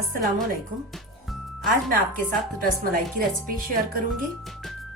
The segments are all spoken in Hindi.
अस्सलामुअलैकुम। आज मैं आपके साथ रसमलाई की रेसिपी शेयर करूंगी।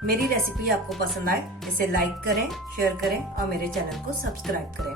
मेरी रेसिपी आपको पसंद आए इसे लाइक करें, शेयर करें और मेरे चैनल को सब्सक्राइब करें।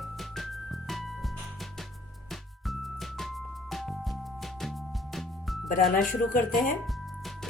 बनाना शुरू करते हैं।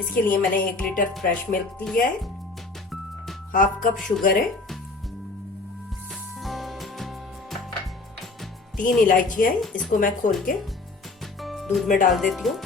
इसके लिए मैंने 1 लीटर फ्रेश मिल्क लिया है, हाफ कप शुगर है, 3 इलायचियां हैं, इसको मैं खोल के दूध में डाल देती हूँ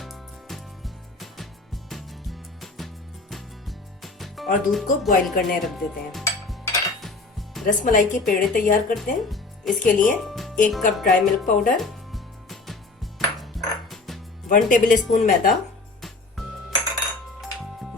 और दूध को बॉईल करने रख देते हैं। रसमलाई के पेड़े तैयार करते हैं। इसके लिए 1 cup dry milk powder, 1 tablespoon maida,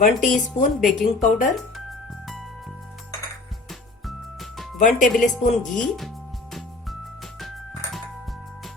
1 teaspoon baking powder, 1 tablespoon ghee,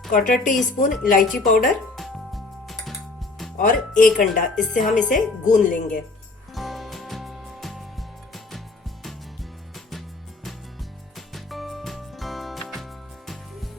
1/4 teaspoon इलायची पाउडर और 1 अंडा। इससे हम इसे गूंद लेंगे।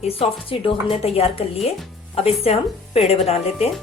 ये सॉफ्ट सी डो हमने तैयार कर ली है। अब इससे हम पेड़े बना लेते हैं।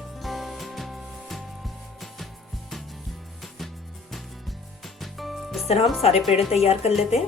इस तरह हम सारे पेड़े तैयार कर लेते हैं।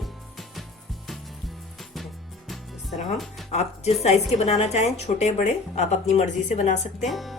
इस तरह हम, आप जिस साइज के बनाना चाहें, छोटे बड़े, आप अपनी मर्जी से बना सकते हैं।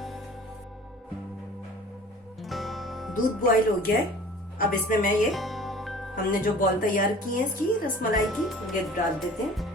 दूध बॉईल हो गया है। अब इसमें मैं ये हमने जो बॉल तैयार की है इसकी रसमलाई की, ये डाल देते हैं।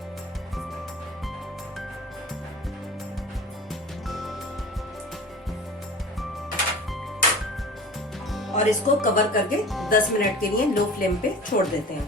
और इसको कवर करके 10 मिनट के लिए लो फ्लेम पे छोड़ देते हैं।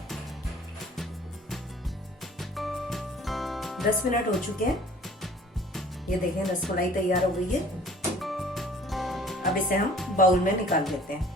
10 मिनट हो चुके हैं। ये देखें, रसमलाई तैयार हो गई है। अब इसे हम बाउल में निकाल लेते हैं।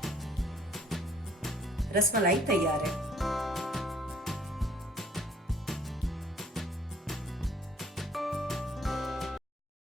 रसमलाई तैयार है।